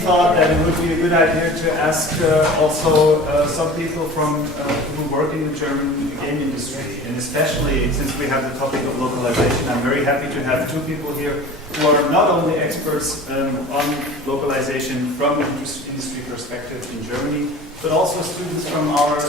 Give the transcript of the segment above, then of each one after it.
thought that it would be a good idea to ask also some people from who work in the German game industry, and especially since we have the topic of localization, I'm very happy to have two people here who are not only experts on localization from an industry perspective in Germany, but also students from our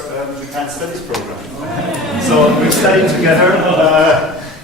Japan Studies program. So we've studied together,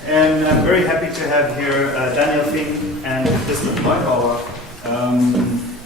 and I'm very happy to have here Daniel Finck and Christoph Neubauer,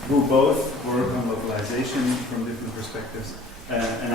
who both work on localization from different perspectives. And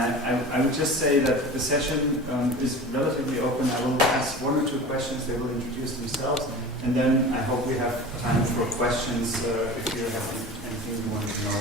I would just say that the session is relatively open. I will ask one or two questions. They will introduce themselves, and then I hope we have time for questions if you have anything you want to know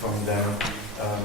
from them.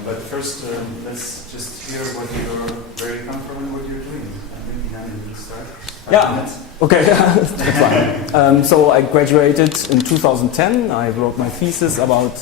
But first, let's just hear where you come from and what you're doing. Maybe Daniel will start. Yeah. Okay. That's fine. So I graduated in 2010. I wrote my thesis about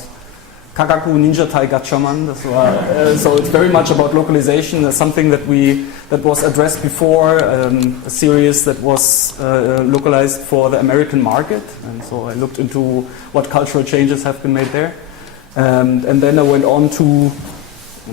Kakaku Ninja Tai Gatchaman. So it's very much about localization. Something that was addressed before, a series that was localized for the American market. And so I looked into what cultural changes have been made there. And then I went on to,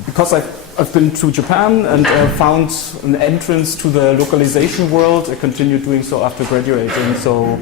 because I've been to Japan and found an entrance to the localization world. I continued doing so after graduating. So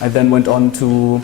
I then went on to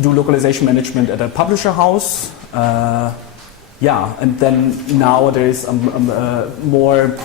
do localization management at a publisher house. And then nowadays I'm more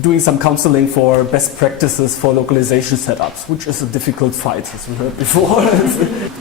doing some counseling for best practices for localization setups, which is a difficult fight, as we heard before.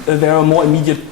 There are more immediate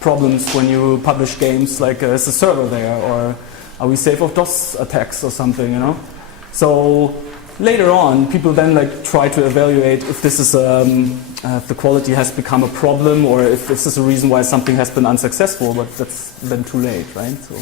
problems when you publish games, like is the server there, or are we safe of DOS attacks or something, you know? So later on, people then try to evaluate if this is if the quality has become a problem, or if this is a reason why something has been unsuccessful, but that's then too late, right? So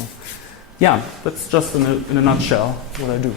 yeah, that's just in a nutshell what I do.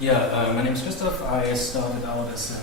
Yeah, my name is Christoph. I started out as a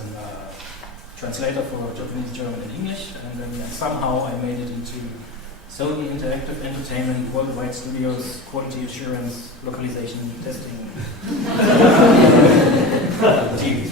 translator for Japanese, German, and English, and then somehow I made it into Sony Interactive Entertainment, worldwide studios, quality assurance, localization, testing, TV.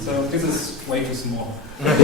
So this is way too small. I've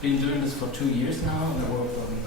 been doing this for 2 years now. I worked on.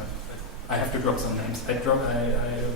I have to drop some names. I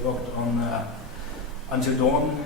worked on Until Dawn,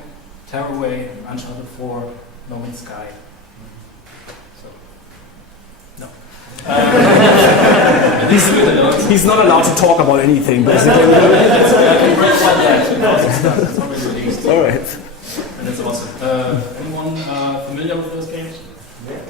Tearaway, Uncharted 4, No Man's Sky. So, no. He's not allowed to talk about anything, basically. It's already released. All right. And that's awesome. Anyone familiar with those games? Yeah.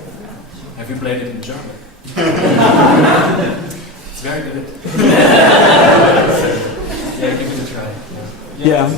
Have you played it in German? It's very good. Yeah, give it a try. Yeah.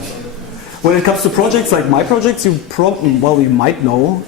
When it comes to projects like my projects, you might know.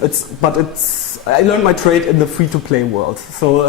I learned my trade in the free-to-play world, so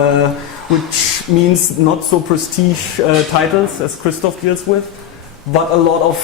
which means not so prestige titles as Christoph deals with, but a lot of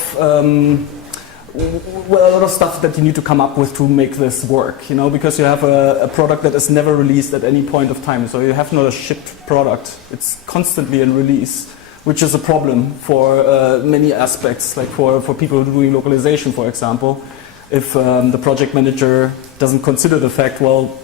stuff that you need to come up with to make this work. You know, because you have a product that is never released at any point of time, so you have not a shipped product. It's constantly in release, which is a problem for many aspects, like for people doing localization, for example. If the project manager doesn't consider the fact, well,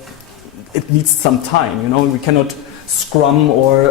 it needs some time, you know, we cannot scrum or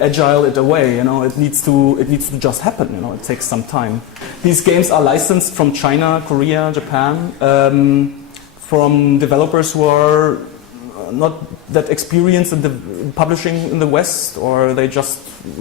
agile it away, you know, it needs to just happen, you know, it takes some time. These games are licensed from China, Korea, Japan, from developers who are not that experienced in the publishing in the West, or they just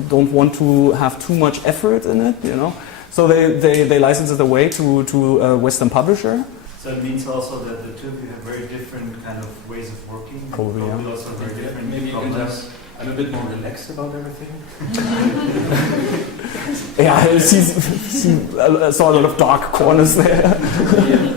don't want to have too much effort in it, you know. So they license it away to a Western publisher. So it means also that the two of you have very different kind of ways of working. Probably, yeah. Also very different maybe problems. I'm a bit more relaxed about everything. Yeah, I saw a lot of dark corners there. Yeah.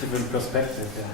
Different perspective, yeah.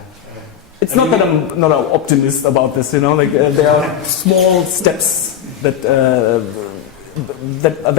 It's not that I'm not an optimist about this, you know. Like there are small steps that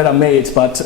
are made, but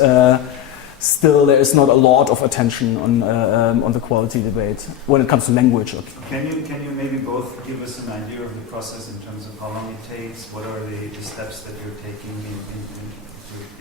still there is not a lot of attention on the quality debate when it comes to language. Can you maybe both give us an idea of the process in terms of how long it takes? What are the steps that you're taking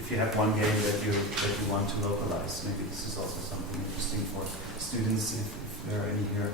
if you have one game that you want to localize? Maybe this is also something interesting for students. If there are any here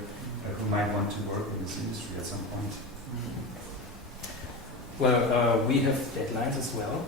who might want to work in this industry at some point. Well, we have deadlines as well.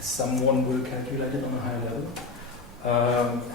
Someone will calculate it on a higher level.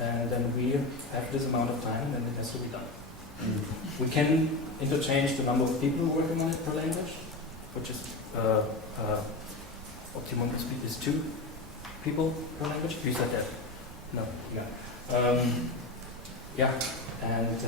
And then we have this amount of time, and it has to be done. We can interchange the number of people working on it per language, which is optimum speed is 2 people per language. You said that? No. Yeah. Yeah. And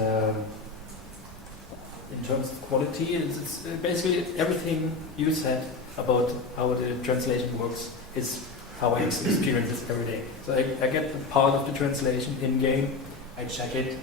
in terms of quality, it's basically everything you said about how the translation works is how I experience this every day. So I get the part of the translation in game, I check it,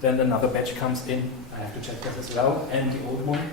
then another batch comes in, I have to check that as well, and the old one.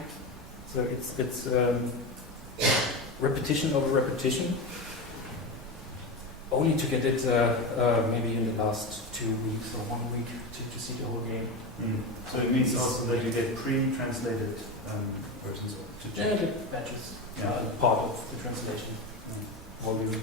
So it's repetition over repetition, only to get it maybe in the last 2 weeks or 1 week to see the whole game. So it means also that you get pre-translated versions to check. Yeah, the batches are part of the translation volume.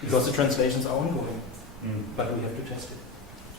Because the translations are ongoing, but we have to test it.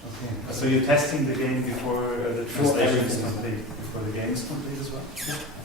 Okay. So you're testing the game before the translation is complete, before the game is complete as well?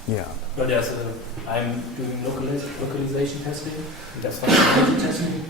Yeah. But I'm doing localization testing, that's functionality testing,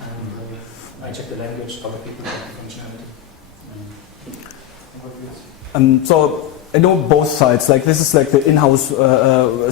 and I check the language, other people check the functionality. So I know both sides. Like this is like the in-house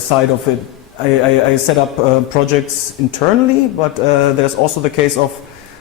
side of it. I set up projects internally, but there's also the case of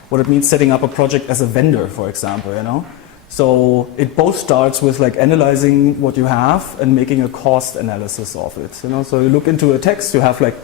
what it means setting up a project as a vendor, for example. You know, so it both starts with like analyzing what you have and making a cost analysis of it. You know, so you look into a text, you have like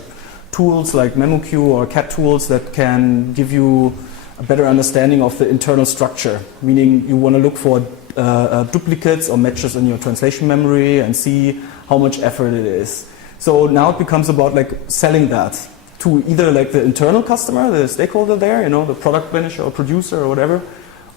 tools like MemoQ or CAT tools that can give you a better understanding of the internal structure. Meaning you want to look for duplicates or matches in your translation memory and see how much effort it is. So now it becomes about like selling that to either like the internal customer, the stakeholder there, you know, the product manager or producer or whatever,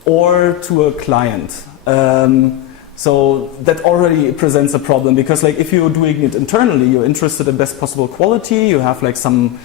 or to a client. So that already presents a problem because like if you're doing it internally, you're interested in best possible quality, you have like some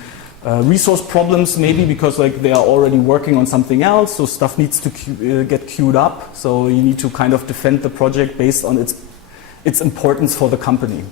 resource problems maybe because like they are already working on something else, so stuff needs to get queued up. So you need to kind of defend the project based on its importance for the company,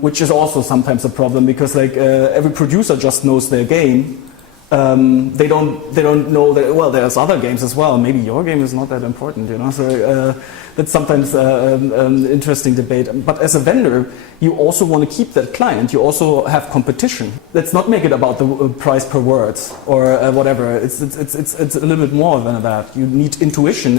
which is also sometimes a problem because like every producer just knows their game. They don't know that, well, there's other games as well. Maybe your game is not that important, you know. So that's sometimes an interesting debate. But as a vendor, you also want to keep that client. You also have competition. Let's not make it about the price per word or whatever. It's a little bit more than that. You need intuition.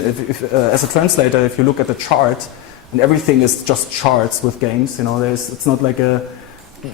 If as a translator, if you look at the chart, and everything is just charts with games, you know. It's not like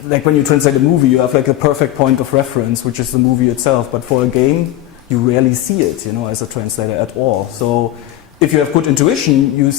like when you translate a movie, you have like a perfect point of reference, which is the movie itself. But for a game, you rarely see it, you know, as a translator at all. So if you have good intuition, you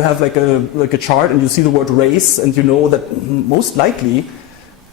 have like a chart and you see the word race, and you know that most likely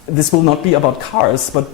this will not be about cars, but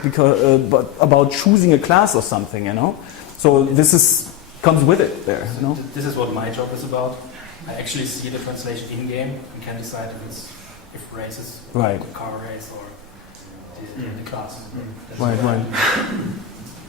about choosing a class or something, you know. So this comes with it there, you know. This is what my job is about. I actually see the translation in game and can decide if race is right. a car race or the class. Right.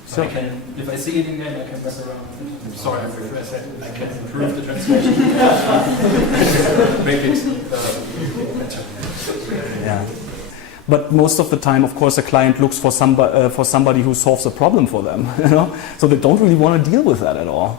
So if I see it in game, I can mess around. Sorry, I said I can improve the translation. Make it better. Yeah. But most of the time, of course, a client looks for somebody who solves a problem for them. You know, so they don't really want to deal with that at all.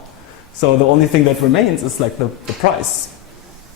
So the only thing that remains is like the price.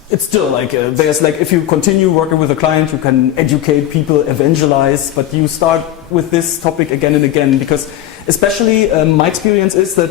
It's still like there's like if you continue working with a client, you can educate people, evangelize, but you start with this topic again and again because, especially my experience is that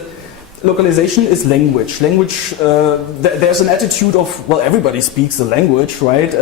localization is language. There's an attitude of, well, everybody speaks the language, right?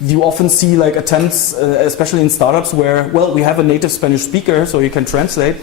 You often see like attempts, especially in startups, where, well, we have a native Spanish speaker, so you can translate,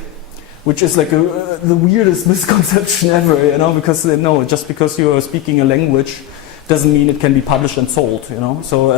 which is like the weirdest misconception ever, you know, because no, just because you are speaking a language doesn't mean it can be published and sold, you know. So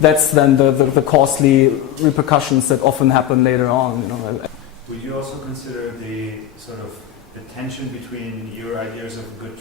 that's then the costly repercussions that often happen later on, you know. Would you also consider the sort of the tension between your ideas of good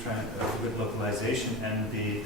localization and the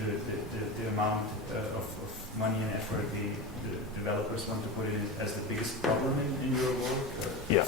amount of money and effort the developers want to put in as the biggest problem in your work? Yeah.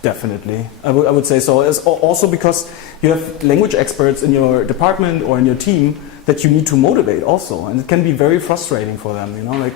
Definitely, I would say so. Also because you have language experts in your department or in your team that you need to motivate also, and it can be very frustrating for them. You know, like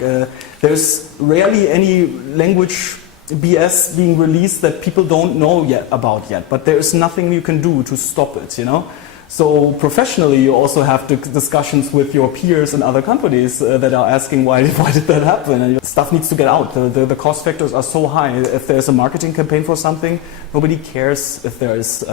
there's rarely any language BS being released that people don't know about yet, but there is nothing you can do to stop it. You know. So professionally, you also have discussions with your peers in other companies that are asking why did that happen? And stuff needs to get out. The cost factors are so high. If there's a marketing campaign for something, nobody cares if there is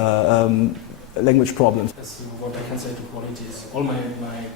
language problems. That's what I can say to quality is all my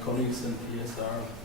colleagues and peers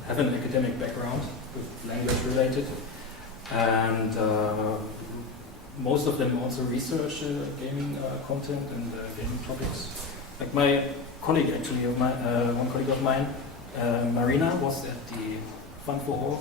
have an academic background with language related, and most of them also research gaming content and gaming topics. Like my colleague, actually, one colleague of mine, Marina, was at the Finck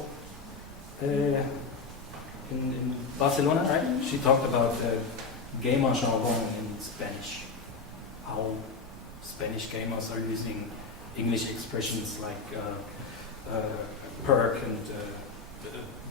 in Barcelona, right? She talked about gamer jargon in Spanish. How Spanish gamers are using English expressions like perk and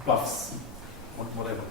buffs, whatever,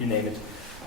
you name it.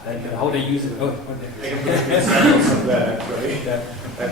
And how they use it. I can put examples of that, actually.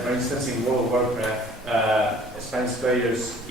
For instance, in World of Warcraft, Spanish players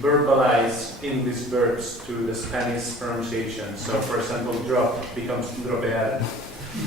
verbalize English verbs to the Spanish pronunciation. So, for example, drop becomes dropear.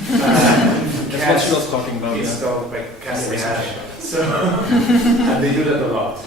That's what she was talking about. It's called like castear. So, and they do that a lot.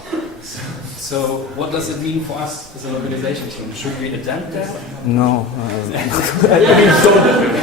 So what does it mean for us as an organization team? Should we adapt that? No,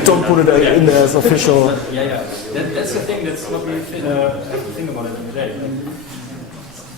don't put it in there as official. Yeah. That's the thing. That's what we have to think about it every day.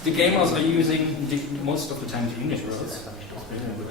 The gamers are using most of the time the English words.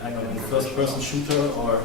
I don't know, first-person shooter or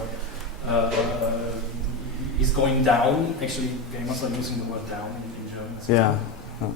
he's going down. Actually, gamers are using the word down in German. Yeah. And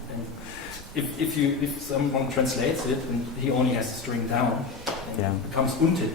if someone translates it and he only has a string down, then it becomes unten,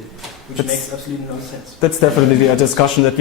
which makes absolutely no sense. That's definitely a discussion that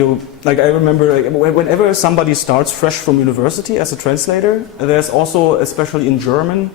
I remember whenever somebody starts fresh from university as a translator, there's also, especially in German,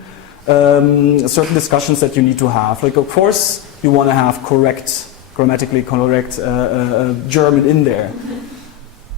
certain discussions that you need to have. Like, of course, you want to have grammatically correct German in there.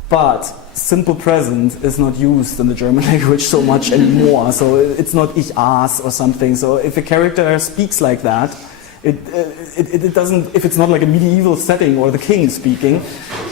But simple present is not used in the German language so much anymore. So it's not ich aß or something. So if a character speaks like that, it doesn't. If it's not like a medieval setting or the king speaking,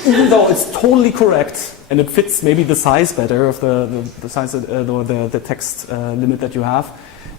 even though it's totally correct and it fits maybe the size better of the size or the text limit that you have,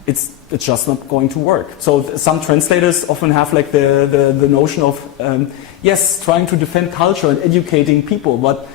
it's just not going to work. So some translators often have like the notion of trying to defend culture and educating people, but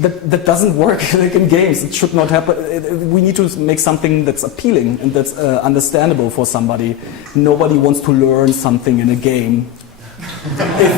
that doesn't work like in games. It should not happen. We need to make something that's appealing and that's understandable for somebody. Nobody wants to learn something in a game. If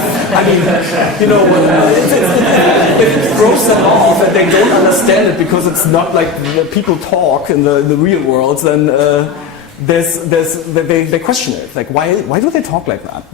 it throws them off and they don't understand it because it's not like people talk in the real world, then they question it. Like, why do they talk like that?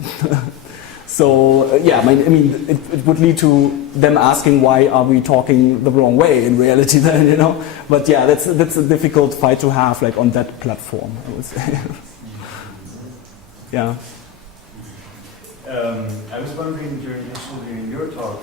So it would lead to them asking why are we talking the wrong way in reality then, you know. But yeah, that's a difficult fight to have like on that platform, I would say. Yeah. I was wondering during your talk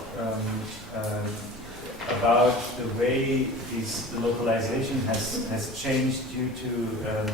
about the way the localization has changed due to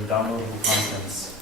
downloadable contents.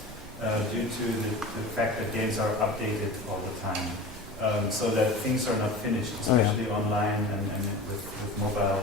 Due to the fact that games are updated all the time, so that things are not finished, especially online and with mobile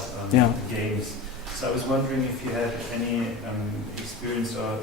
games. So I was wondering if you had any experience or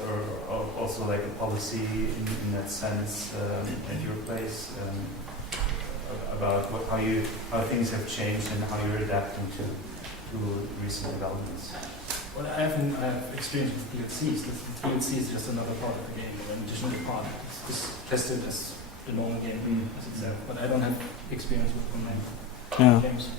also like a policy in that sense at your place about how things have changed and how you're adapting to recent developments. Well, I have experience with DLCs. The DLC is just another part of the game, or an additional part. It's tested as the normal game as itself, but I don't have experience with online games.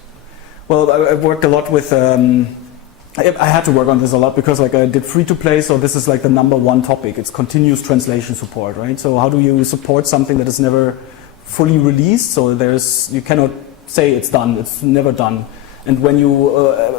Well, I've worked a lot with. I had to work on this a lot because, like, I did free-to-play, so this is like the #1 topic. It's continuous translation support, right? So how do you support something that is never fully released? So you cannot say it's done. It's never done. And when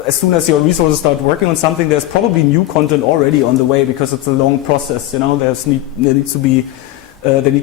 as soon as your resources start working on something, there's probably new content already on the way because it's a long process. You know, there need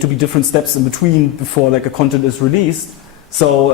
to be different steps in between before like a content is released. So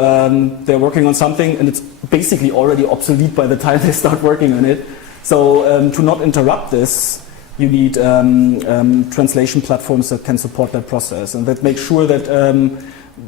they're working on something and it's basically already obsolete by the time they start working on it. So to not interrupt this, you need translation platforms that can support that process and that make sure that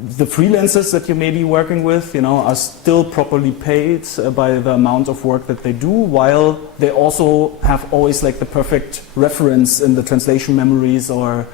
the freelancers that you may be working with, are still properly paid by the amount of work that they do, while they also have always like the perfect reference in the translation memories or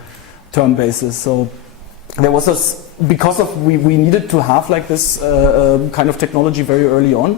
term bases. So there was we needed to have like this kind of technology very early on.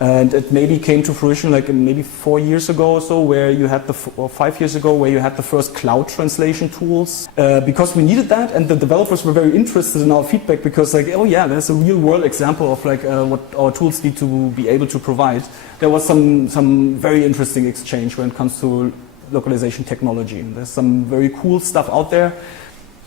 And it maybe came to fruition like maybe 4 years ago or so, where you had or 5 years ago, where you had the first cloud translation tools. Because we needed that, and the developers were very interested in our feedback because, like, oh yeah, there's a real world example of like what our tools need to be able to provide. There was some very interesting exchange when it comes to localization technology. There's some very cool stuff out there.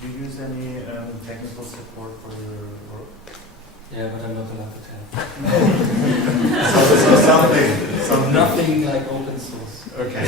Do you use any technical support for your work? Yeah, but I'm not allowed to tell. So something. Nothing like open source. Okay.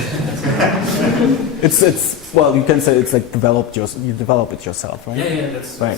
It's well, you can say it's like you develop it yourself, right? Yeah, that's right.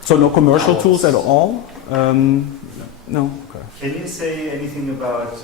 So no commercial tools at all? No. Okay. Can you say anything about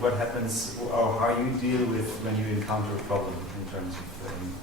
what happens or how you deal with when you encounter a problem in terms of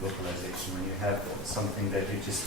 localization, when you have something that you just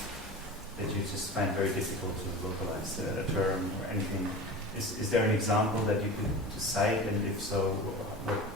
find very difficult to localize, a term or anything? Is there an example that you could cite, and if so,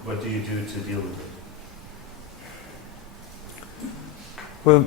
what do you do to deal with it? Well,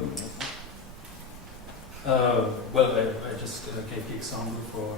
I just gave the example for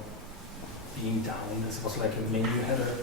being down. This was like a menu header,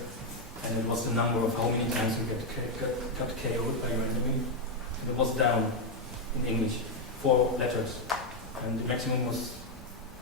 and it was the number of how many times you got KO'd by your enemy. And it was down in English, 4 letters, and the maximum was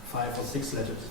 5 or 6 letters.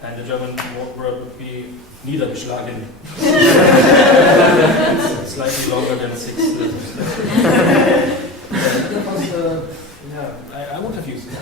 And the German word would be niedergeschlagen. It's slightly longer than 6 letters. That was, I would have used it. Of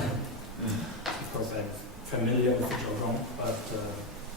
course, I'm familiar with the jargon, but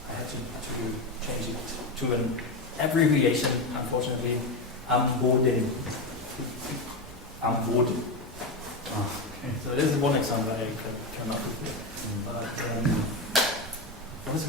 I had to change it to an abbreviation, unfortunately, am Boden. Am Boden. Oh, okay. So this is one example I can come up with. But, what is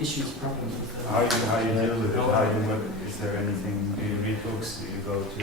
issues, problems with that? How you deal with it? How you work? Is there anything? Do you read books? Do you go to the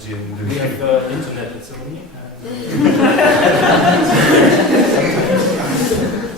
gym? We have internet at Sony.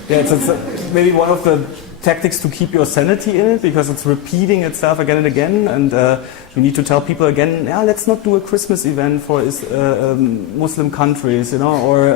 yeah, it's maybe one of the tactics to keep your sanity in it, because it's repeating itself again and again, and you need to tell people again, yeah, let's not do a Christmas event for Muslim countries, or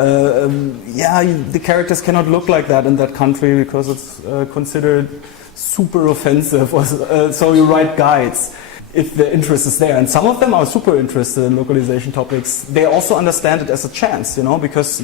the characters cannot look like that in that country because it's considered super offensive, or, so you write guides if the interest is there. And some of them are super interested in localization topics. They also understand it as a chance, because,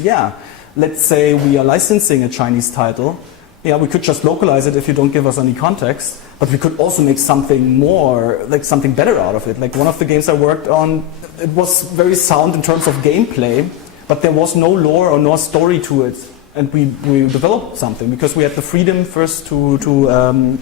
let's say we are licensing a Chinese title. Yeah, we could just localize it if you don't give us any context, but we could also make something more, like something better out of it. Like one of the games I worked on, it was very sound in terms of gameplay, but there was no lore or no story to it. And we developed something because we had the freedom first to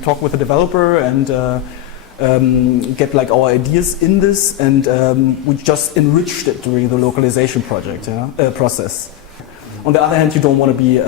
talk with the developer and get like our ideas in this, and we just enriched it during the localization project process. On the other hand, you don't want to be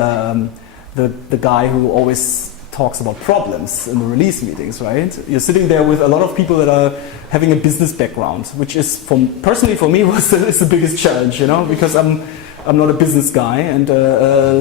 the guy who always talks about problems in the release meetings, right? You're sitting there with a lot of people that are having a business background, which is, personally for me, is the biggest challenge, because I'm not a business guy, and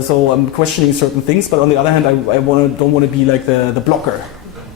so I'm questioning certain things. But on the other hand, I don't want to be like the blocker,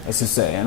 as you say,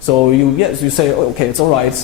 So you say, okay, it's all right.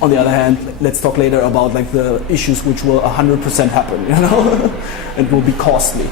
On the other hand, let's talk later about like the issues which will 100% happen, and will be costly.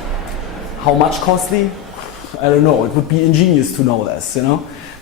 How much costly? I don't know. It would be ingenious to know this,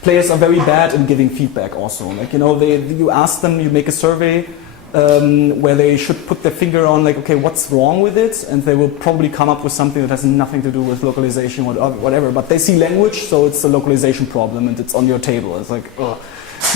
Players are very bad in giving feedback also. Like, you ask them, you make a survey where they should put their finger on like, okay, what's wrong with it? And they will probably come up with something that has nothing to do with localization or whatever. But they see language, so it's a localization problem and it's on your table. It's like,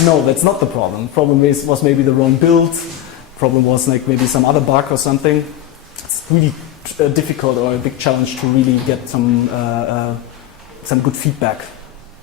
no, that's not the problem. The problem was maybe the wrong build. Problem was like maybe some other bug or something. It's really difficult or a big challenge to really get some good feedback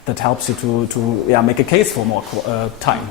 that helps you to make a case for more time.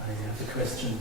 I have a question.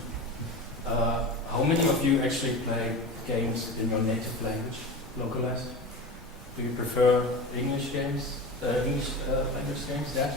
How many of you actually play games in your native language, localized? Do you prefer English games, English language games? Yeah.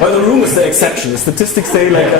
Well, the room is the exception. The statistics say like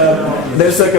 there's like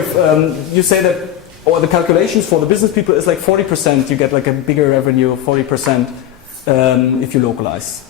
you say that, or the calculations for the business people is like 40%. You get like a bigger revenue of 40% if you localize,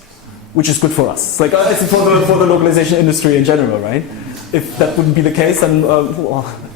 which is good for us. It's like it's for the localization industry in general, right? If that wouldn't be the case, then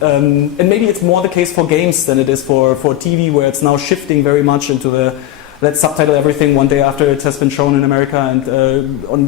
and maybe it's more the case for games than it is for TV, where it's now shifting very much into the let's subtitle everything one day after it has been shown in America and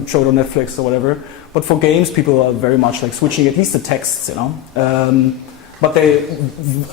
showed on Netflix or whatever. But for games, people are very much like switching at least the texts, you know. But they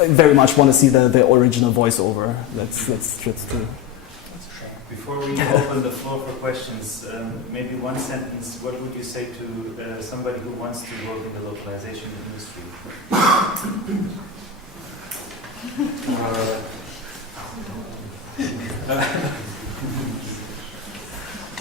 very much want to see the original voiceover. That's true. Before we open the floor for questions, maybe one sentence. What would you say to somebody who wants to work in the localization industry?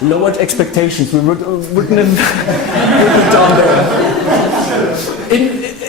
Lowered expectations. We wouldn't have done there.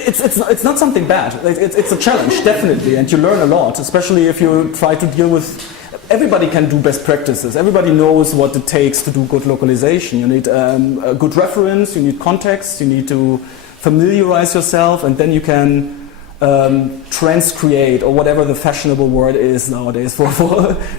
It's not something bad. It's a challenge, definitely, and you learn a lot, especially if you try to deal with. Everybody can do best practices. Everybody knows what it takes to do good localization. You need a good reference. You need context. You need to familiarize yourself, and then you can transcreate, or whatever the fashionable word is nowadays for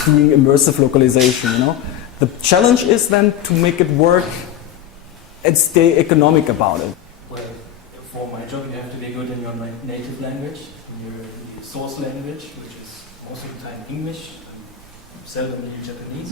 doing immersive localization. You know, the challenge is then to make it work and stay economic about it. Well, for my job, you have to be good in your native language, in your source language, which is most of the time English, and seldomly Japanese,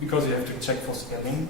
because you have to check for spelling,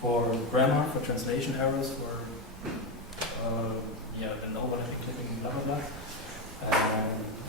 for grammar, for translation errors, for and overlapping, clipping, blah blah blah.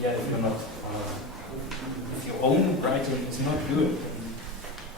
If you're not, if your own writing is not good, then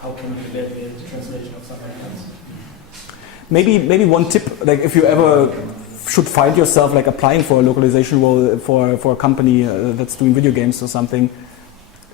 how can you evaluate the translation of somebody else? Maybe one tip, like if you ever should find yourself like applying for a localization role for a company that's doing video games or something,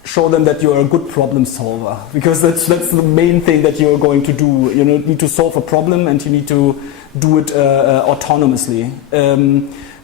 show them that you're a good problem solver, because that's the main thing that you're going to do. You need to solve a problem, and you need to do it autonomously.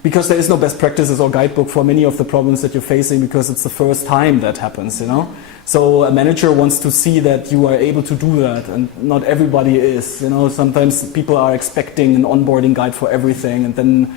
Because there is no best practices or guidebook for many of the problems that you're facing, because it's the first time that happens, you know. So a manager wants to see that you are able to do that, and not everybody is. You know, sometimes people are expecting an onboarding guide for everything, and then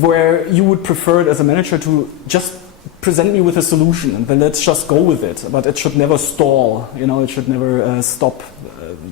where you would prefer it as a manager to just present me with a solution, and then let's just go with it. But it should never stall. You know, it should never stop.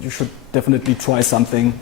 You should definitely try something.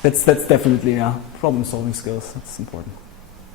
That's definitely problem-solving skills. That's important.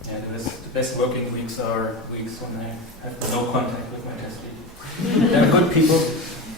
Yeah, the best working weeks are weeks when I have no contact with my test lead. They're good people,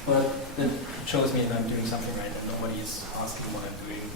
but it shows me that I'm doing something right, and nobody is asking what I'm doing.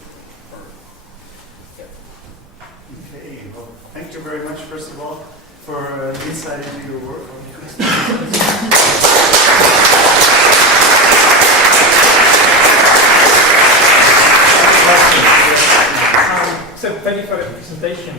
Okay, well, thank you very much, first of all, for insight into your work. So thank you for the presentation.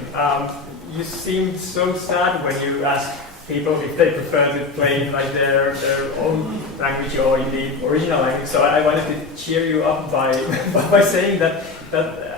You seemed so sad when you asked people if they prefer to play like their own language or in the original language. So I wanted to cheer you up by saying that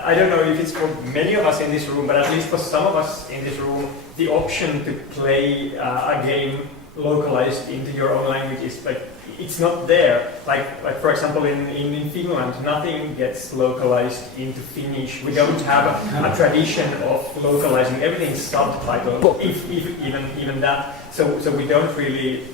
I don't know if it's for many of us in this room, but at least for some of us in this room, the option to play a game localized into your own language is like, it's not there. Like for example, in Finland, nothing gets localized into Finnish. We don't have a tradition of localizing. Everything's subtitled, if even that. So we don't really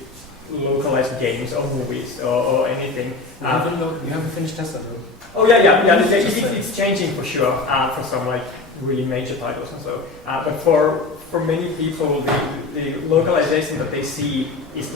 localize games or movies or anything. You haven't finished Tesla though. Oh yeah. It's changing for sure for some like really major titles and so. But for many people, the localization that they see is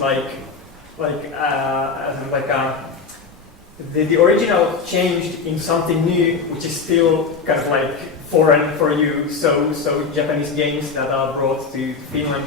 the original changed in something new, which is still kind of like foreign for you. So Japanese games that are brought to Finland,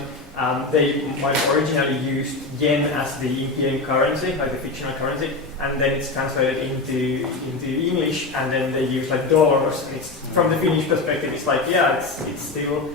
they might originally use yen as the in-game currency, like the fictional currency, and then it's translated into English, and then they use like dollars. And it's from the Finnish perspective, it's like it's still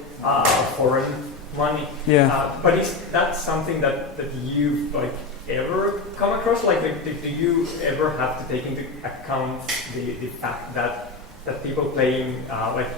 foreign money. Yeah. But is that something that you've like ever come across? Like, do you ever have to take into account the fact that people playing like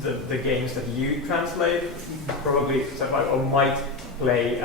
the games that you translate probably or might play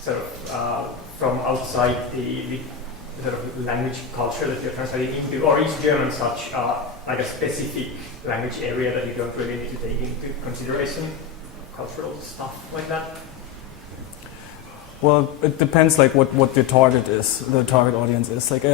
sort of from outside the sort of language culture that you're translating into, or is German such like a specific language area that you don't really need to take into consideration cultural stuff like that? Well, it depends like what the target audience is. Like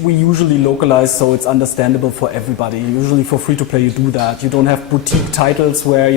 we usually localize so it's understandable for everybody. Usually for free-to-play you do that. You don't have boutique titles where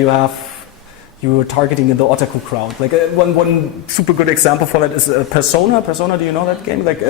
you're targeting in the otaku crowd. Like one super good example for that is Persona. Persona, do you know that game? Like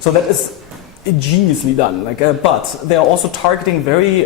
so that is ingeniously done. Like but they are also targeting very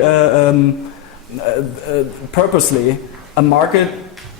purposely a market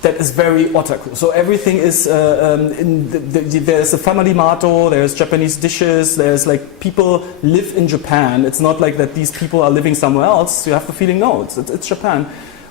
that is very otaku. So everything is there's a family motto, there's Japanese dishes, there's like people live in Japan. It's not like that these people are living somewhere else. You have the feeling, no, it's Japan.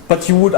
But you would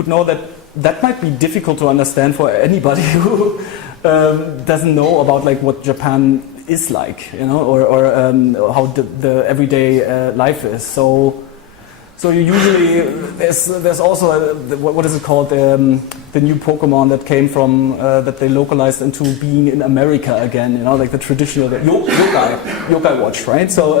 know that might be difficult to understand for anybody who doesn't know about like what Japan is like, you know, or how the everyday life is. So you usually there's also what is it called, the new Pokemon that came from that they localized into being in America again, you know, like the traditional yokai watch, right? So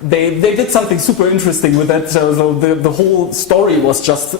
they did something super interesting with that. So the whole story was just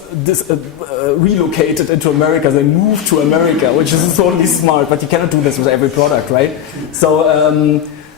relocated into America. They moved to America, which is totally smart. But you cannot do this with every product, right? So.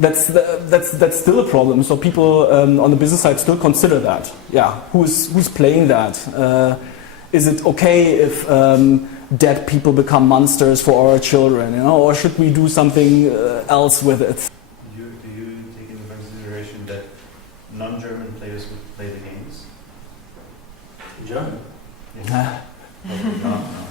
That's still a problem. So people on the business side still consider that. Yeah, who's playing that? Is it okay if dead people become monsters for our children? You know, or should we do something else with it? Do you take into consideration that non-German players would play the games? German? Yeah.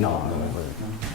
No.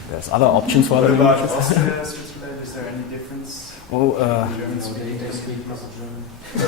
There's other options for other about languages. Austria, Switzerland? Is there any difference? Oh, They speak proper German. Do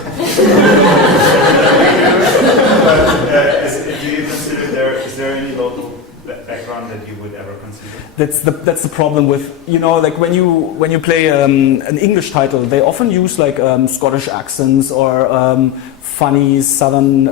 you consider is there any local background that you would ever consider? that's the problem with, you know, like when you play an English title, they often use like Scottish accents or funny Southern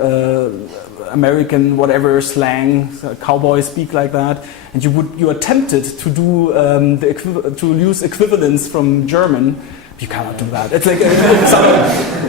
American whatever slang. Cowboys speak like that, and you are tempted to do to use equivalents from German. You cannot do that. It's like if someone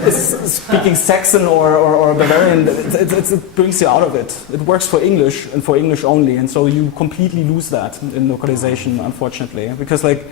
is speaking Saxon or Bavarian, it brings you out of it. It works for English and for English only, and so you completely lose that in localization, unfortunately. Because like,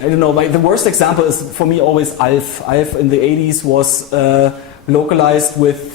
I don't know, like the worst example is for me always Alf. Alf in the 80s was localized with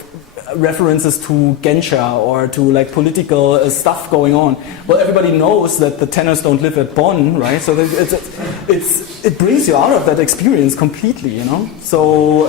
references to Genscher or to like political stuff going on. Well, everybody knows that the tenors don't live at Bonn, right? So it brings you out of that experience completely, you know. So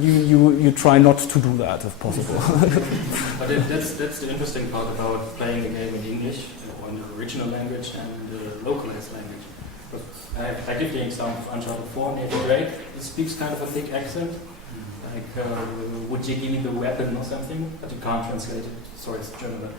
you try not to do that if possible. But that's the interesting part about playing a game in English or in the original language and the localized language. But I give the example of Uncharted 4, Nathan Drake. He speaks kind of a thick accent. Like, would you give me the weapon or something? But you can't translate it. Sorry, it's German. But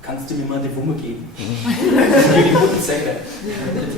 kannst du mir mal die Wumme geben? He wouldn't say that.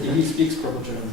He speaks proper German.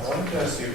I wanted to ask you,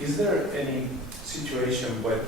is there any situation when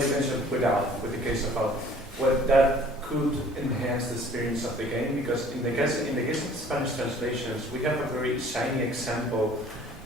you mentioned with the case of Alf, what that could enhance the experience of the game? Because in the case of Spanish translations, we have a very shiny example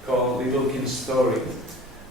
called Little King's Story.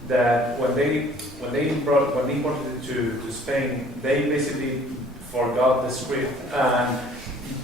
That when they imported it to Spain, they basically forgot the script and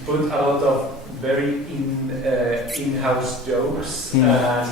put a lot of very in-house jokes, and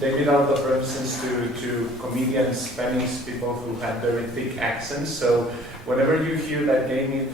they did a lot of references to comedians, Spanish people who had very thick accents. So whenever you hear that game,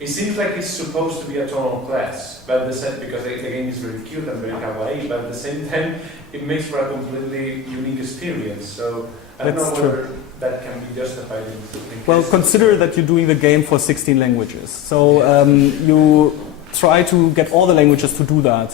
it seems like it's supposed to be a tonal class, but because the game is very cute and very kawaii, but at the same time, it makes for a completely unique experience. So I don't know whether that can be justified in Well, consider that you're doing the game for 16 languages. So you try to get all the languages to do that.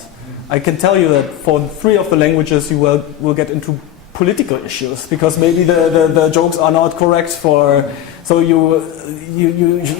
I can tell you that for 3 of the languages you will get into political issues because maybe the jokes are not correct for. So you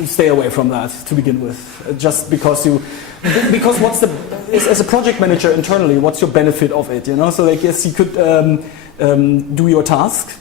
stay away from that to begin with, just because what's as a project manager internally, what's your benefit of it? You know, so like yes, you could do your task,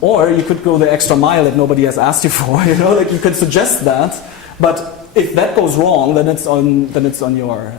or you could go the extra mile that nobody has asked you for. You know, like you could suggest that, but if that goes wrong, then it's on your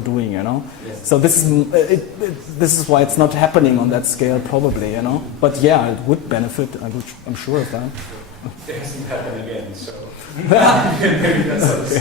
doing, you know. Yes. So this is why it's not happening on that scale, probably, you know. But yeah, it would benefit. I'm sure of that. It hasn't happened again, so maybe that's us.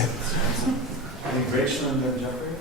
I think Rachel and then Jeffrey.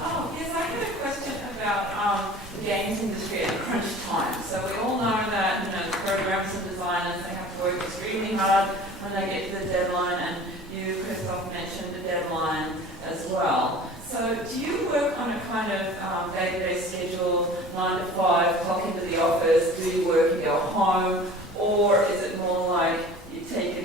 Oh, yes, I had a question about the games industry at crunch time. So we all know that, programmers and designers, they have to work extremely hard when they get to the deadline, and you, Christoph, mentioned the deadline as well. So do you work on a kind of day-to-day schedule, 9 to 5, clock into the office, do you work and go home, or is it more like you take it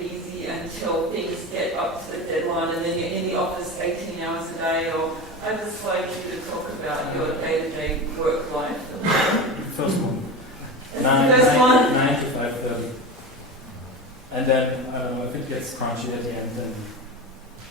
easy until things get up to the deadline and then you're in the office 18 hours a day? Or I'd just like you to talk about your day-to-day work life. First one. First one? 9 to 5:30. And then, I don't know, if it gets crunchy at the end, then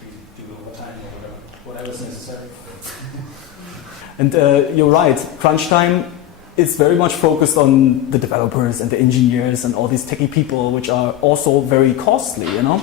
we do overtime or whatever's necessary. And you're right, crunch time is very much focused on the developers and the engineers and all these techie people, which are also very costly, you know.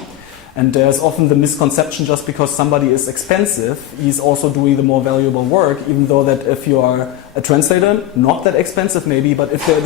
And there's often the misconception just because somebody is expensive, he's also doing the more valuable work, even though that if you are a translator, not that expensive maybe, but if they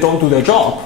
don't do their job,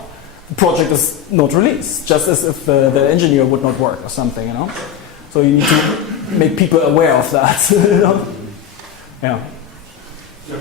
the project is not released, just as if the engineer would not work or something, you know. So you need to make people aware of that. You know? Yeah. So, a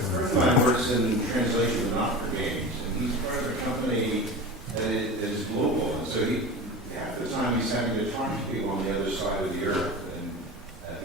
friend of mine works in translation, but not for games, and he's part of a company that is global, and so half the time he's having to talk to people on the other side of the earth, and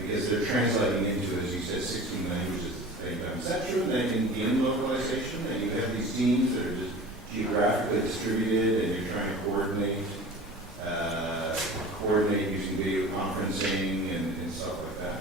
because they're translating into, as you said, 16 languages at the same time. Is that true? That in localization, that you have these teams that are just geographically distributed, and you're trying to coordinate using video conferencing and stuff like that?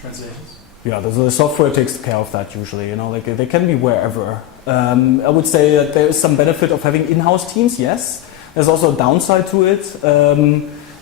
Translations? Yeah, the software takes care of that usually, you know, like they can be wherever. I would say that there is some benefit of having in-house teams, yes. There's also a downside to it.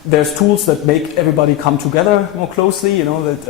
There's tools that make everybody come together more closely, you know, that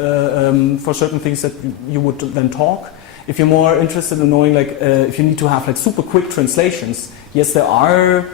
for certain things that you would then talk. If you're more interested in knowing, like, if you need to have like super quick translations, yes, there are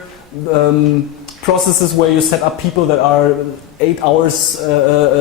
processes where you set up people that are 8 hours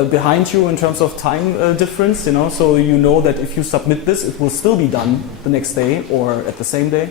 behind you in terms of time difference, you know, so you know that if you submit this, it will still be done the next day or at the same day.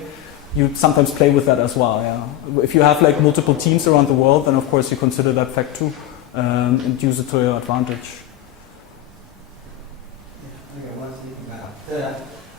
You sometimes play with that as well, yeah. If you have like multiple teams around the world, then of course you consider that fact too and use it to your advantage. Okay, one thing about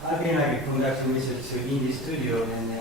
I've been conducting research in the studio, and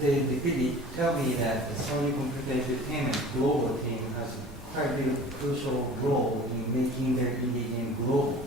they really tell me that the Sony Computer Entertainment global team has quite a big crucial role in making their indie game global.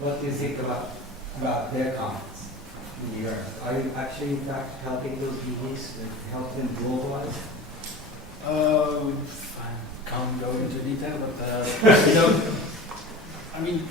What do you think about their comments in the earth? Are you actually in fact helping those indies help them globalize? I can't go into detail, but I mean,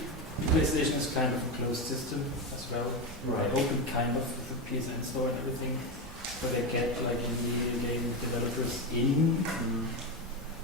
PlayStation is kind of a closed system as well. Right. Open kind of with the PSN store and everything, so they get like indie game developers in,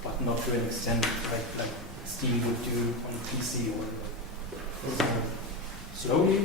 but not to an extent like Steam would do on PC or whatever. So slowly,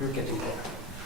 we're getting there.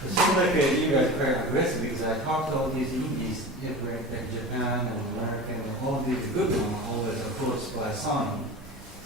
It seems like you guys are very aggressive, because I talked to all these indies, like Japan and American, and all these good ones always approached by Sony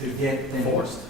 to get them Forced.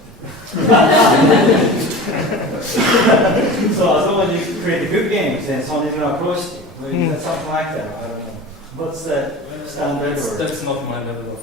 So as long as you create good games, then Sony's gonna approach you. Maybe something like that. I don't know. What's that standard? That's not my level of.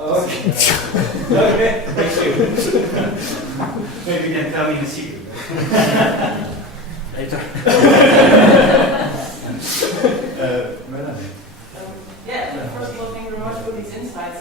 Okay. Okay. Thank you. Maybe you can tell me the secret. Later. Melanie. First of all, thank you very much for these insights.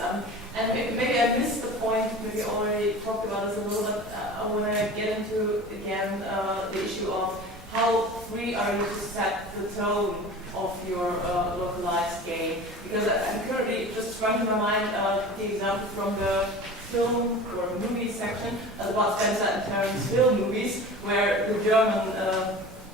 And maybe I missed the point, maybe already talked about this a little bit. I want to get into, again, the issue of how free are you to set the tone of your localized game? Because I'm currently just trying to remind the example from the film or movie section about Spencer and Terence Hill movies, where the German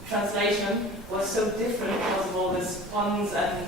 translation was so different because of all these puns and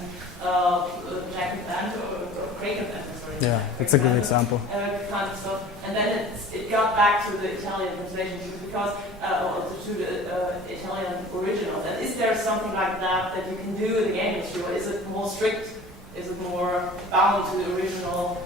Jack and Panther or Craig and Panther, sorry. Yeah, that's a good example. Kind of stuff. And then it got back to the Italian translation because, or to the Italian original. And is there something like that that you can do in the game industry, or is it more strict? Is it more bound to the original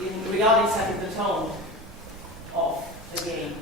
in regarding setting the tone of the game?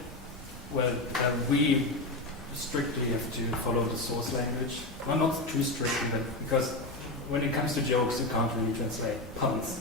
Well, we strictly have to follow the source language. Well, not too strictly, but because when it comes to jokes, you can't really translate puns.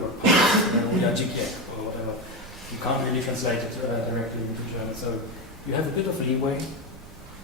Or puns, we are GK, or whatever. You can't really translate it directly into German. So you have a bit of leeway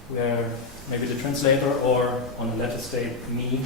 where maybe the translator or on a letter state, me,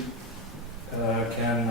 can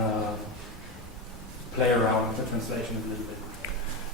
play around with the translation a little bit.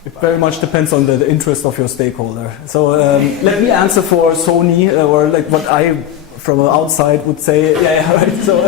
It very much depends on the interest of your stakeholder. So let me answer for Sony, or like what I, from outside, would say. Yeah, right. So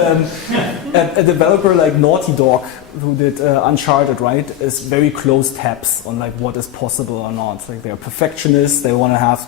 a developer like Naughty Dog, who did Uncharted, right, is very close tabs on like what is possible or not. Like they're perfectionists. They want to have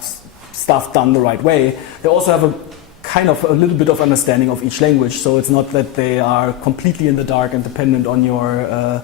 stuff done the right way. They also have a kind of a little bit of understanding of each language. So it's not that they are completely in the dark and dependent on your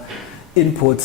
input.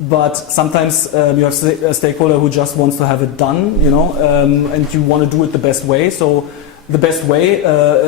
But sometimes you have a stakeholder who just wants to have it done, you know, and you want to do it the best way. So the best way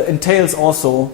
entails also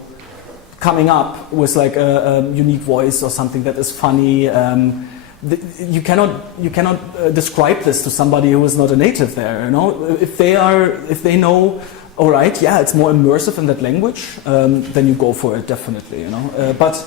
coming up with like a unique voice or something that is funny. You cannot describe this to somebody who is not a native there, you know. If they know, all right, yeah, it's more immersive in that language, then you go for it definitely, you know. But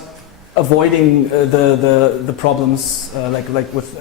avoiding the problems like with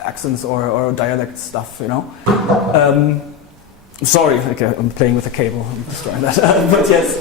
accents or dialect stuff, you know. Sorry, okay, I'm playing with the cable. I'm destroying that. But yes,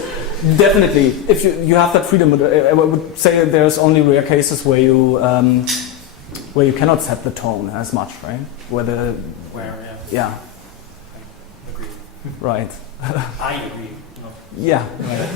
definitely, if you have that freedom, I would say there's only rare cases where you cannot set the tone as much, right? Yeah. I agree. Right. I agree. No. Yeah. Right.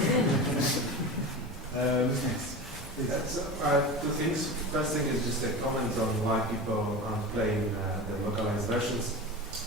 Two things. First thing is just a comment on why people aren't playing the localized versions.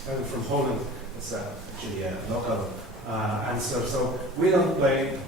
Coming from Holland, it's actually a local answer. So we don't play,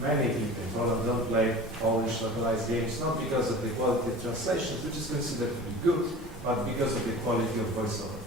many people in Poland don't play Polish localized games, not because of the quality of translations, which is considered to be good, but because of the quality of voiceover,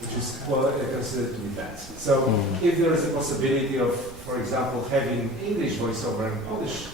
which is considered to be bad. So if there is a possibility of, for example, having English voiceover and Polish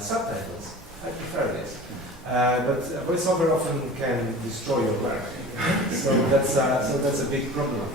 subtitles, I prefer this. But voiceover often can destroy your work. So that's a big problem.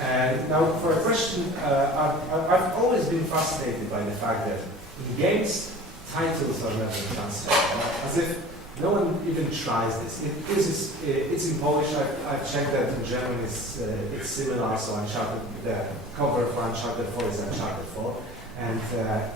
And now for a question, I've always been fascinated by the fact that in games, titles are never translated. As if no one even tries this. It's in Polish. I've checked that in German it's similar. So Uncharted, the cover for Uncharted 4 is Uncharted 4, and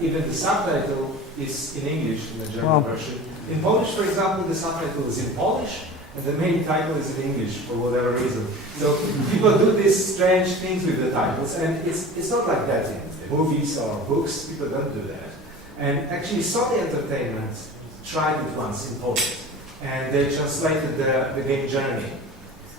even the subtitle is in English in the German version. In Polish, for example, the subtitle is in Polish, and the main title is in English for whatever reason. So people do these strange things with the titles, and it's not like that in the movies or books. People don't do that. And actually, Sony Entertainment tried it once in Polish, and they translated the game Journey.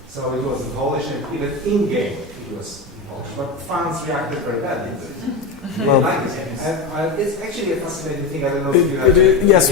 So it was in Polish, and even in-game it was in Polish. But fans reacted very badly to it. Well, like it. And it's actually a fascinating thing. I don't know if you have yes,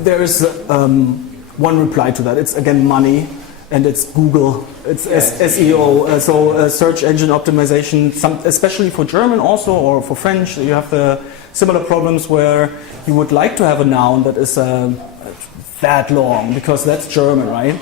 there is one reply to that. It's again money, and it's Google. It's SEO, so search engine optimization. Especially for German also, or for French, you have the similar problems where you would like to have a noun that is that long because that's German, right?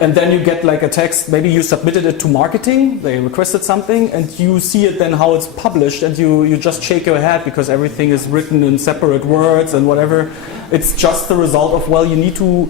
And then you get like a text, maybe you submitted it to marketing, they requested something, and you see it then how it's published, and you just shake your head because everything is written in separate words and whatever. It's just the result of, well, you need to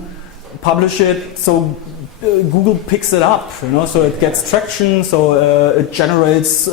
publish it so Google picks it up, you know, so it gets traction, so it generates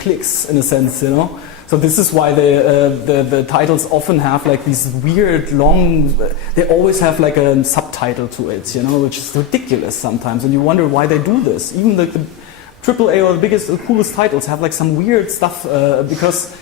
clicks in a sense, you know. So this is why the titles often have like these weird long. They always have like a subtitle to it, you know, which is ridiculous sometimes, and you wonder why they do this. Even the AAA or the biggest, the coolest titles have like some weird stuff because,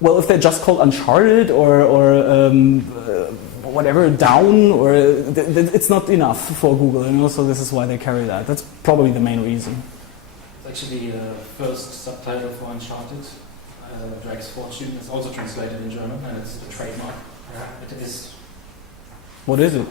well, if they're just called Uncharted or whatever, Down, or it's not enough for Google, you know. So this is why they carry that. That's probably the main reason. It's actually the first subtitle for Uncharted. Drake's Fortune is also translated in German, and it's a trademark. It is. What is it?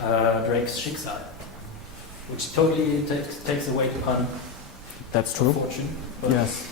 Drake's Schicksal, which totally takes away the pun. That's true. fortune. But Yes.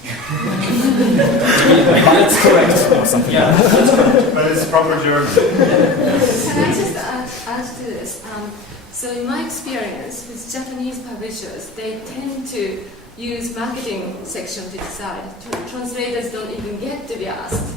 But it's correct or something. Yeah, that's correct. But it's proper German. Can I just add to this? So in my experience with Japanese publishers, they tend to use marketing section to decide. Translators don't even get to be asked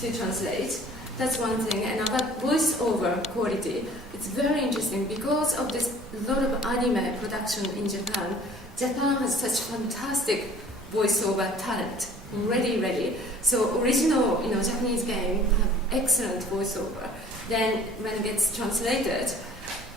to translate. That's one thing. And about voiceover quality, it's very interesting because of this lot of anime production in Japan. Japan has such fantastic voiceover talent, ready. So original, Japanese game have excellent voiceover. Then when it gets translated,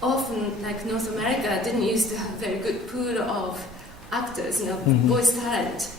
often like North America didn't used to have very good pool of actors, voice talent.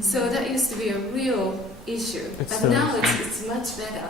So that used to be a real issue. But now it's much better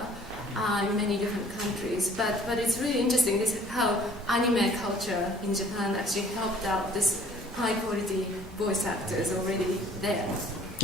in many different countries. But it's really interesting. This is how anime culture in Japan actually helped out this high quality voice actors already there.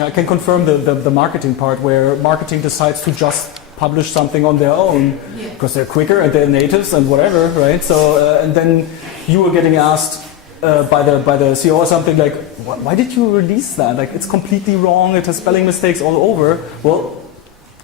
I can confirm the marketing part where marketing decides to just publish something on their own because they're quicker and they're natives and whatever, right? So and then you were getting asked by the CEO or something like, why did you release that? Like it's completely wrong. It has spelling mistakes all over. Well,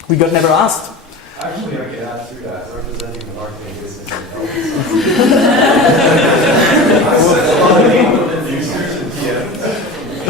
we got never asked. Actually, I can add to that. Representing the marketing business and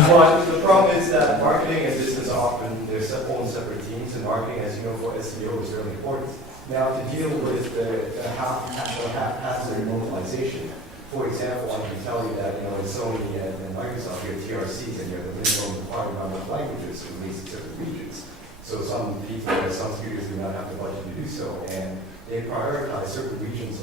but the problem is that marketing and business often their own separate teams, and marketing, as you know, for SEO is really important. Now, to deal with the haphazard localization, for example, I can tell you that in Sony and Microsoft, you have TRCs, and you have the minimum required number of languages to release in certain regions. So some studios do not have the budget to do so, and they prioritize certain regions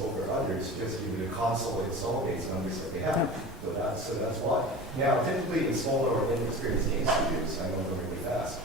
over others just due to the console install base numbers that they have. So that's why. Now, typically in smaller or inexperienced game studios, I know they're really fast.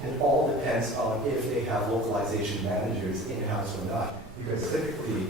It all depends on if they have localization managers in-house or not. Because typically,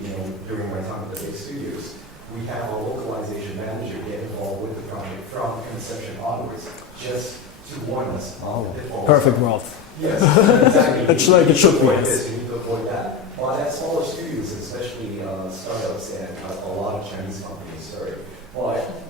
during my time at the big studios, we have a localization manager get involved with the project from conception onwards, just to warn us on the pitfalls. Perfect world. Yes, exactly. It's like it should be. Yes, you need to avoid that. But at smaller studios, especially startups and a lot of Chinese companies,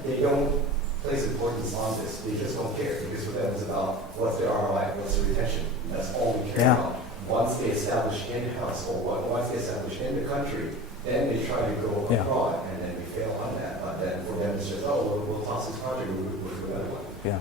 they don't place importance on this. They just don't care because for them it's about what's the ROI, what's the retention. That's all we care about. Once they establish in-house or once they establish in the country, then they try to go abroad and then we fail on that. But then for them it's just, we'll toss this project, we'll do another one. Yeah.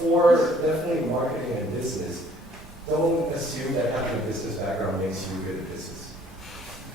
For definitely marketing and business, don't assume that having a business background makes you good at business.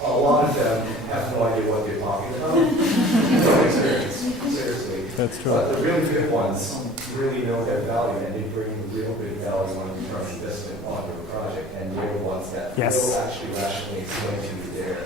A lot of them have no idea what they're talking about. No experience, seriously. That's true. But the really good ones really know their value and they bring real good value on return on investment onto a project, and they're the ones that will actually rationally explain to you their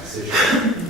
decision.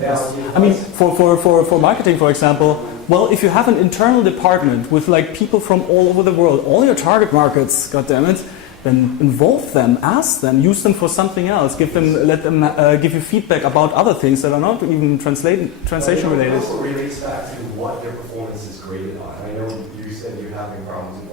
Now, I mean, for marketing, for example, well, if you have an internal department with like people from all over the world, all your target markets, goddammit, then involve them, ask them, use them for something else, let them give you feedback about other things that are not even translation related. It also relates back to what their performance is graded on. I know you said you're having problems with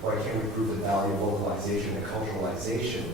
why can't we prove the value of localization and culturalization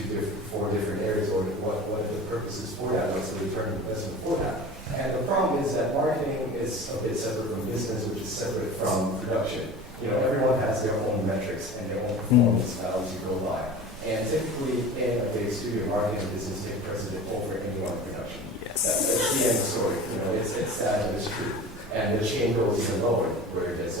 for different areas, or what are the purposes for that, what's the return on investment for that. And the problem is that marketing is a bit separate from business, which is separate from production. Everyone has their own metrics and their own performance values to go by. And typically in a big studio, marketing and business take precedent over anyone in production. Yes. That's the end of the story. It's sad, but it's true. And the chain goes even lower, where there's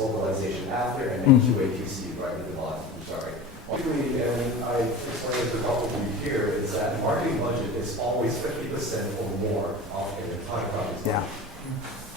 localization after and then QA QC right at the bottom. I'm sorry. Typically, and I explained to a couple of you here, is that marketing budget is always 50% or more of the entire project. Yeah.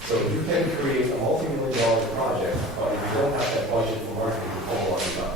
So you can create a multi-million-dollar project, but if you don't have that budget for marketing, you fall on the top,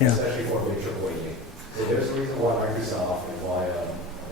especially for a big AAA game. So there's a reason why Microsoft and why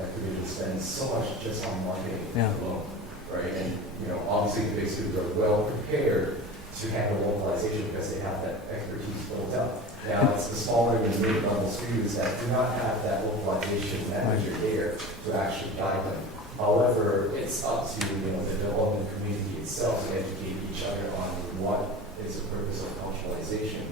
Activision spends so much just on marketing alone, right? And obviously the big studios are well prepared to handle localization because they have that expertise built up. Now it's the smaller and mid-level studios that do not have that localization manager there to actually guide them. However, it's up to the development community itself to educate each other on what is the purpose of culturalization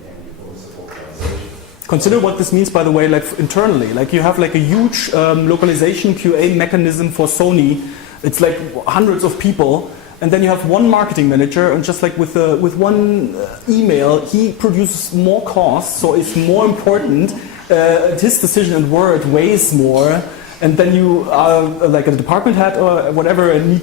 and the purpose of localization. Consider what this means, by the way, like internally. Like you have like a huge localization QA mechanism for Sony. It's like hundreds of people, and then you have one marketing manager, and just like with one email, he produces more costs, so it's more important. His decision and word weighs more, and then you are like a department head or whatever, and need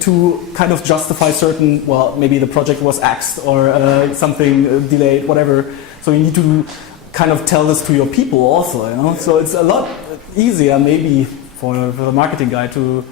to kind of justify certain, well, maybe the project was axed or something delayed, whatever. So you need to kind of tell this to your people also, you know. So it's a lot easier maybe for the marketing guy to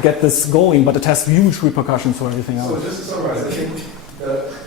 get this going, but it has huge repercussions for everything else. So just to summarize, I think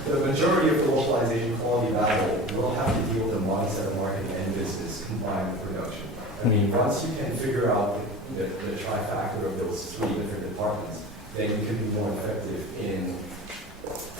the majority of the localization quality battle will have to deal with the mindset of marketing and business combined with production. I mean, once you can figure out the trifactor of those three different departments, then you can be more effective in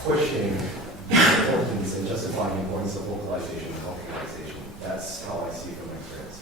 pushing the importance and justifying the importance of localization and localization. That's how I see it from experience.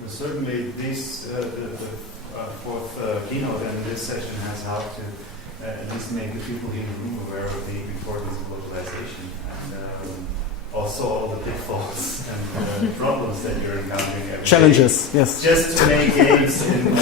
Well, certainly, the fourth keynote and this session has helped to at least make the people in the room aware of the importance of localization and also all the pitfalls and problems that you're encountering every Challenges, day. yes. Just to make games in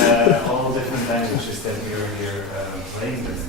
all different languages that you're here playing with.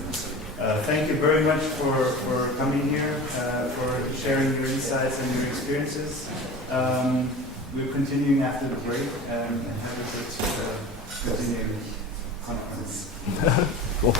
Thank you very much for coming here, for sharing your insights and your experiences. We're continuing after the break and have a good continuing conference. Cool.